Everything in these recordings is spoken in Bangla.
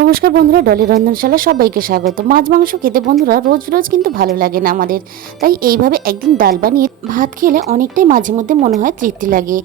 নমস্কার বন্ধুরা, ডলির রন্ধনশালা সবাইকে স্বাগত। মাছ মাংস খেতে বন্ধুরা রোজ রোজ কিন্তু ভালো লাগে না আমাদের, তাই এইভাবে একদিন ডাল বানিয়ে ভাত খেলে অনেকটাই মাঝে মধ্যে মনে হয় তৃপ্তি লাগে।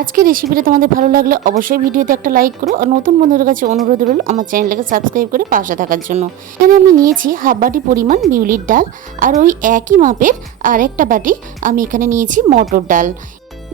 আজকে রেসিপিটা তোমাদের ভালো লাগলে অবশ্যই ভিডিওতে একটা লাইক করো, আর নতুন বন্ধুদের কাছে অনুরোধ রইল আমার চ্যানেলটাকে সাবস্ক্রাইব করে পাশে থাকার জন্য। এখানে আমি নিয়েছি হাফ বাটি পরিমাণ বিউলির ডাল, আর ওই একই মাপের আর একটা বাটি আমি এখানে নিয়েছি মটর ডাল।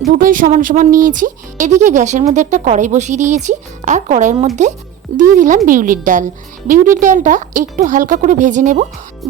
দুটোই সমান সমান নিয়েছি। এদিকে গ্যাসের মধ্যে একটা কড়াই বসিয়ে দিয়েছি, আর কড়াইয়ের মধ্যে দিয়ে দিলাম বিউলির ডাল। বিউলির ডালটা একটু হালকা করে ভেজে নেব।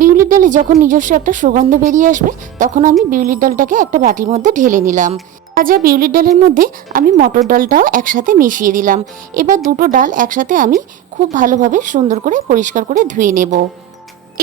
বিউলির ডালে যখন নিজস্ব একটা সুগন্ধ বেরিয়ে আসবে তখন আমি বিউলির ডালটাকে একটা বাটির মধ্যে ঢেলে নিলাম। ভাজা বিউলির ডালের মধ্যে আমি মটর ডালটাও একসাথে মিশিয়ে দিলাম। এবার দুটো ডাল একসাথে আমি খুব ভালোভাবে সুন্দর করে পরিষ্কার করে ধুয়ে নেব।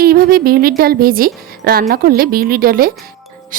এইভাবে বিউলির ডাল ভেজে রান্না করলে বিউলির ডালের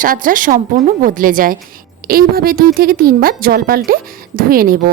স্বাদটা সম্পূর্ণ বদলে যায়। এইভাবে 2 থেকে 3 বার জল পাল্টে ধুয়ে নেব।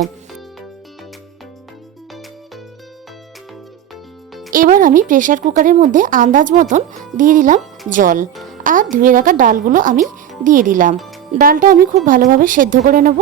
এবার আমি প্রেসার কুকারের মধ্যে আন্দাজ মতন দিয়ে দিলাম জল, আর ধুয়ে রাখা ডালগুলো আমি দিয়ে দিলাম। ডালটা আমি খুব ভালোভাবে সেদ্ধ করে নেব।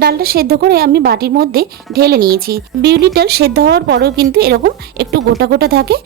ডালটা সেদ্ধ করে আমি বাটির মধ্যে ঢেলে নিয়েছি। বিউলির ডাল সেদ্ধ হওয়ার পরেও কিন্তু এরকম একটু গোটা গোটা থাকে।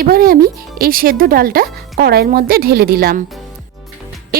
এবারে আমি এই সেদ্ধ ডালটা কড়াইয়ের মধ্যে ঢেলে দিলাম।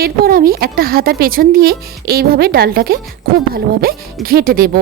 এরপর আমি একটা হাতার পেছন দিয়ে এইভাবে ডালটাকে খুব ভালোভাবে ঘেঁটে দেব।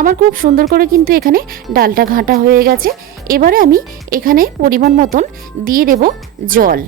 আমার খুব সুন্দর করে কিন্তু এখানে ডালটা ঘাঁটা হয়ে গেছে। এবারে আমি এখানে পরিমাণ মতন দিয়ে দেব জল।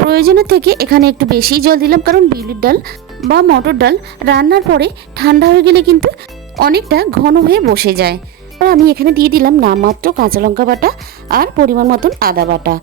প্রয়োজনের থেকে এখানে একটু বেশি জল দিলাম, কারণ বিউলির ডাল বা মটর ডাল রান্নার পরে ঠান্ডা হয়ে গেলে কিন্তু অনেকটা ঘন হয়ে বসে যায়। আর আমি এখানে দিয়ে দিলাম নামমাত্র কাঁচা লঙ্কা বাটা আর পরিমাণ মতন আদা বাটা।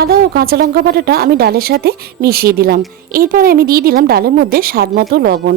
আদা ও কাঁচা লঙ্কা বাটাটা আমি ডালের সাথে মিশিয়ে দিলাম। এরপরে আমি দিয়ে দিলাম ডালের মধ্যে স্বাদ মতো লবণ,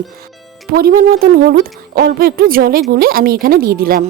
পরিমাণ মতন হলুদ, অল্প একটু জলে গুলে আমি এখানে দিয়ে দিলাম।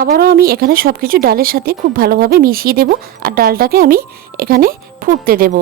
আবারও আমি এখানে সব কিছু ডালের সাথে খুব ভালোভাবে মিশিয়ে দেব, আর ডালটাকে আমি এখানে ফুটতে দেব।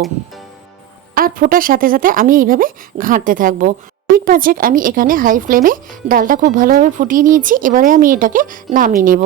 আর ফোটার সাথে সাথে আমি এইভাবে ঘাঁটতে থাকবো। মিনিট 5 আমি এখানে হাই ফ্লেমে ডালটা খুব ভালোভাবে ফুটিয়ে নিয়েছি। এবারে আমি এটাকে নামিয়ে নেব।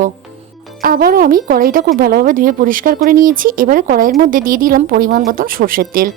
আবারও আমি কড়াইটা খুব ভালোভাবে ধুয়ে পরিষ্কার করে নিয়েছি। এবারে কড়াইয়ের মধ্যে দিয়ে দিলাম পরিমাণ মতন সর্ষের তেল।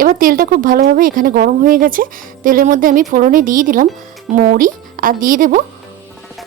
এবার তেলটা খুব ভালোভাবে এখানে গরম হয়ে গেছে। তেলের মধ্যে আমি ফোড়নে দিয়ে দিলাম মৌরি, আর দিয়ে দেব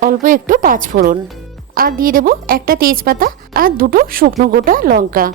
অল্প একটু 5 ফোড়ন, আর দিয়ে দেব একটা তেজপাতা আর 2টো শুকনো গোটা লঙ্কা।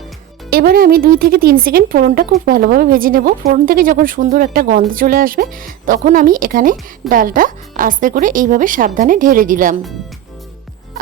এবারে আমি 2 থেকে 3 সেকেন্ড ফোড়নটা খুব ভালোভাবে ভেজে নেব। ফোড়ন থেকে যখন সুন্দর একটা গন্ধ চলে আসবে তখন আমি এখানে ডালটা আস্তে করে এইভাবে সাবধানে ঢেলে দিলাম।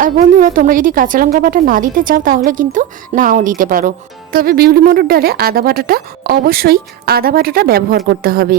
আর বন্ধুরা, তোমরা যদি কাঁচা লঙ্কা বাটা না দিতে চাও তাহলে কিন্তু নাও দিতে পারো, তবে বিউলি মটর ডালে অবশ্যই আদা বাটাটা ব্যবহার করতে হবে।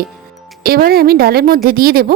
এবারে আমি ডালের মধ্যে দিয়ে দেব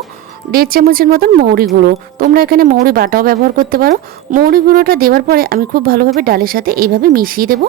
1.5 চামচের মতন মৌরি গুঁড়ো। তোমরা এখানে মৌরি বাটাও ব্যবহার করতে পারো। মৌরি গুঁড়োটা দেওয়ার পরে আমি খুব ভালোভাবে ডালের সাথে এইভাবে মিশিয়ে দেব,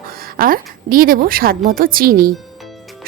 আর দিয়ে দেব স্বাদ মতো চিনি।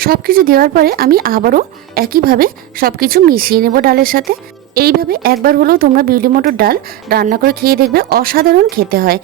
সব কিছু দেওয়ার পরে আমি আবারও একইভাবে সব কিছু মিশিয়ে নেব ডালের সাথে। এইভাবে একবার হলেও তোমরা বিউলি মটর ডাল রান্না করে খেয়ে দেখবে, অসাধারণ খেতে হয়।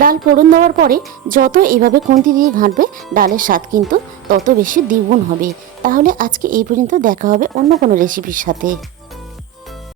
ডাল ফোড়ন দেওয়ার পরে যত এইভাবে খুন্তি দিয়ে ঘাঁটবে ডালের স্বাদ কিন্তু তত বেশি দ্বিগুণ হবে। তাহলে আজকে এই পর্যন্ত, দেখা হবে অন্য কোনো রেসিপির সাথে।